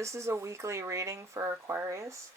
this is a weekly reading for Aquarius.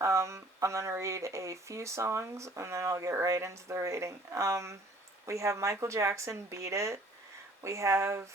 I'm going to read a few songs and then I'll get right into the reading. We have Michael Jackson, Beat It. We have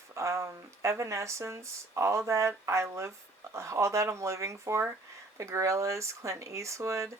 Evanescence, All That I'm Living For. The Gorillaz, Clint Eastwood.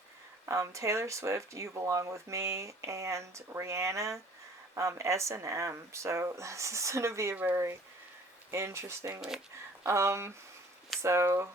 Taylor Swift, You Belong With Me. And Rihanna, S&M. So this is going to be a very interesting week. So,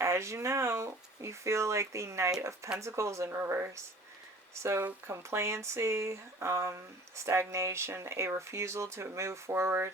as you know, you feel like the Knight of Pentacles in reverse. So, complacency, stagnation, a refusal to move forward,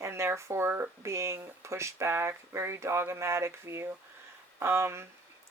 and therefore being pushed back, very dogmatic view.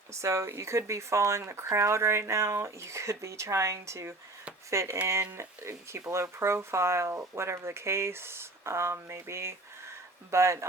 So, you could be following the crowd right now. You could be trying to fit in, keep a low profile, whatever the case may be. But,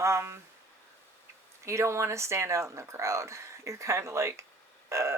you don't want to stand out in the crowd. You're kind of like,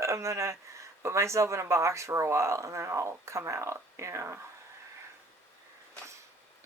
I'm going to put myself in a box for a while and then I'll come out, you know.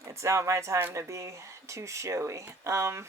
It's not my time to be too showy. And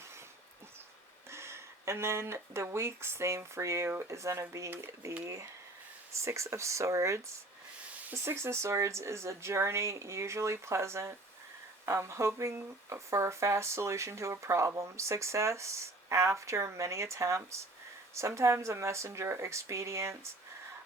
then the week's theme for you is going to be the Six of Swords. The Six of Swords is a journey, usually pleasant, hoping for a fast solution to a problem, success after many attempts, sometimes a messenger expedient,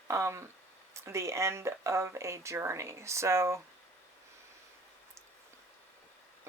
the end of a journey. So,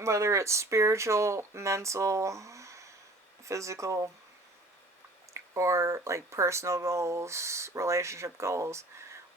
whether it's spiritual, mental, physical, or like personal goals, relationship goals,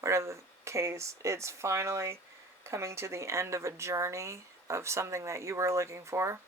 whatever the case, it's finally coming to the end of a journey of something that you were looking for.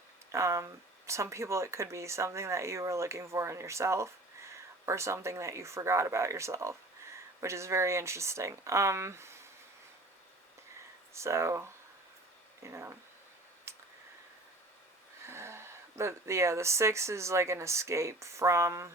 Some people, it could be something that you were looking for in yourself, or something that you forgot about yourself, which is very interesting. So, you know, the six is like an escape from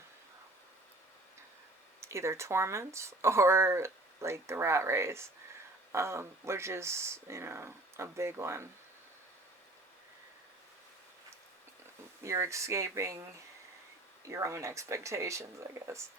either torments or like the rat race, which is, you know, a big one. You're escaping your own expectations, I guess.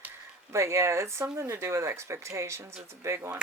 But yeah, it's something to do with expectations. It's a big one.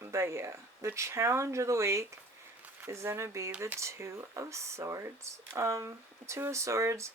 But yeah, the challenge of the week is gonna be the Two of Swords. Two of Swords,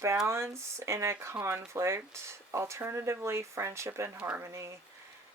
balance in a conflict, alternatively friendship and harmony,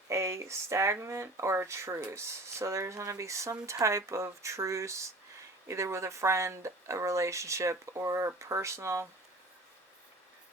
a stagnant or a truce. So there's gonna be some type of truce, either with a friend, a relationship, or personal,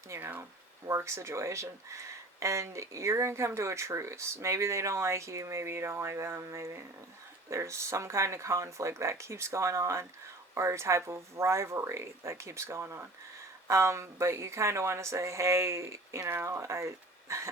you know, work situation. And you're going to come to a truce. Maybe they don't like you, maybe you don't like them, maybe there's some kind of conflict that keeps going on, or a type of rivalry that keeps going on. But you kind of want to say, hey, you know, I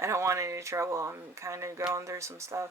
don't want any trouble. I'm kind of going through some stuff.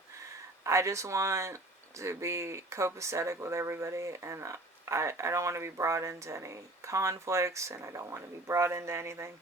I just want to be copacetic with everybody, and I don't want to be brought into any conflicts, and I don't want to be brought into anything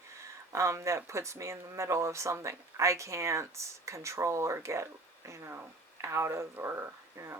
that puts me in the middle of something I can't control or get, you know, out of, or, you know,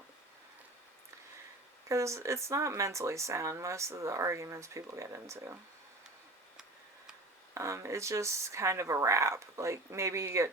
because it's not mentally sound, most of the arguments people get into. It's just kind of a rap. Like, maybe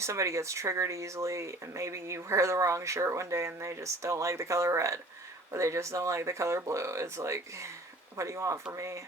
somebody gets triggered easily, and maybe you wear the wrong shirt one day and they just don't like the color red, or they just don't like the color blue. It's like, what do you want from me?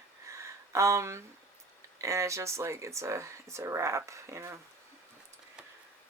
And it's just like, it's a rap, you know.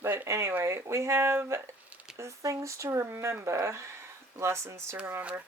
But anyway, we have things to remember, lessons to remember.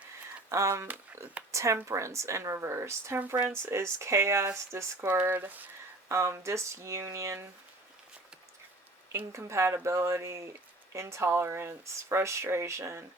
Temperance in reverse. Temperance is chaos, discord, disunion, incompatibility, intolerance, frustration,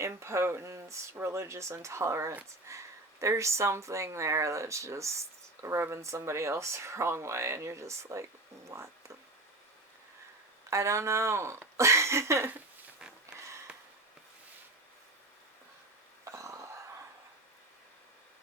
impotence, religious intolerance. There's something there that's just rubbing somebody else the wrong way, and you're just like, what the... I don't know.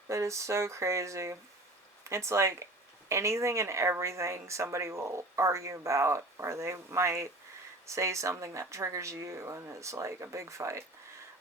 That is so crazy. It's like anything and everything somebody will argue about, or they might say something that triggers you, and it's like a big fight.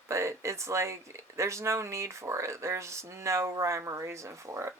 But it's like, there's no need for it. There's no rhyme or reason for it.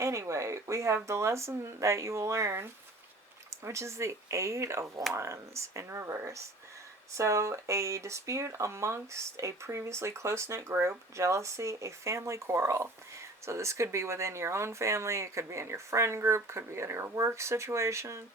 Anyway, we have the lesson that you will learn, which is the Eight of Wands in reverse. So, a dispute amongst a previously close-knit group, jealousy, a family quarrel. So this could be within your own family, it could be in your friend group, could be in your work situation.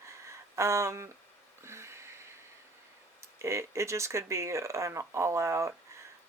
It just could be an all-out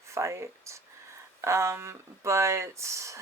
fight. But,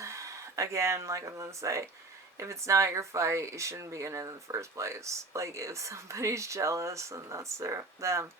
again, like I'm going to say, if it's not your fight, you shouldn't be in it in the first place. Like, if somebody's jealous and that's them.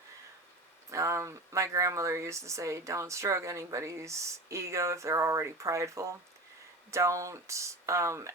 My grandmother used to say, don't stroke anybody's ego if they're already prideful. Don't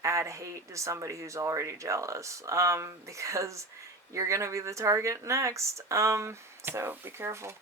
add hate to somebody who's already jealous, because you're going to be the target next. So be careful.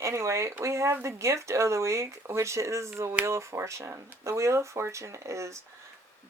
Anyway, we have the gift of the week, which is the Wheel of Fortune. The Wheel of Fortune is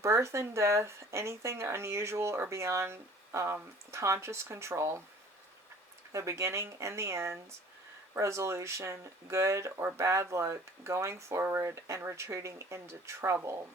birth and death, anything unusual or beyond conscious control, the beginning and the end, resolution, good or bad luck, going forward and retreating into trouble.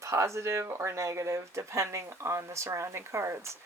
Positive or negative, depending on the surrounding cards.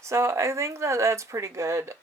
So I think that that's pretty good.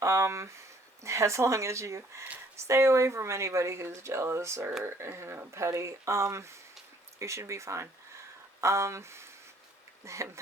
As long as you stay away from anybody who's jealous or, petty, you should be fine.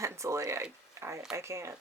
Mentally, I can't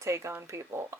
take on people.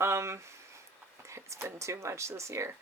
It's been too much this year.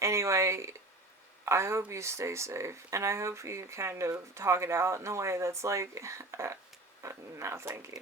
Anyway, I hope you stay safe, and I hope you kind of talk it out in a way that's like, no, thank you.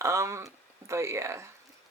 But yeah,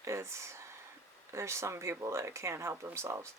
there's some people that can't help themselves.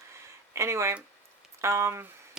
Anyway,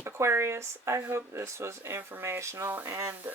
Aquarius, I hope this was informational and,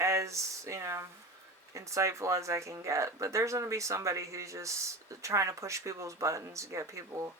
as, insightful as I can get. But there's going to be somebody who's just trying to push people's buttons, get people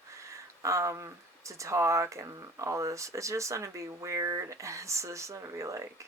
to talk and all this. It's just going to be weird, and it's just going to be like,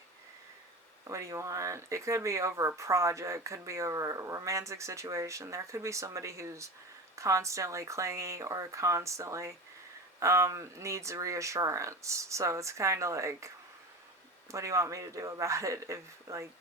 what do you want? It could be over a project, could be over a romantic situation. There could be somebody who's constantly clingy or constantly needs reassurance. So it's kind of like, what do you want me to do about it if, like,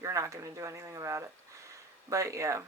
you're not going to do anything about it? But yeah,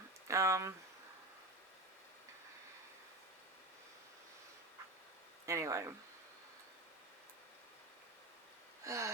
anyway,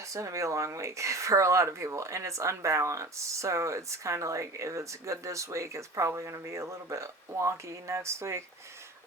it's going to be a long week for a lot of people, and it's unbalanced. So it's kind of like, if it's good this week, it's probably going to be a little bit wonky next week.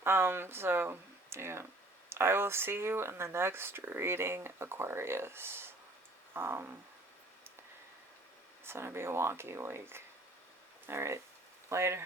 So yeah, I will see you in the next reading, Aquarius. It's going to be a wonky week. Alright, later.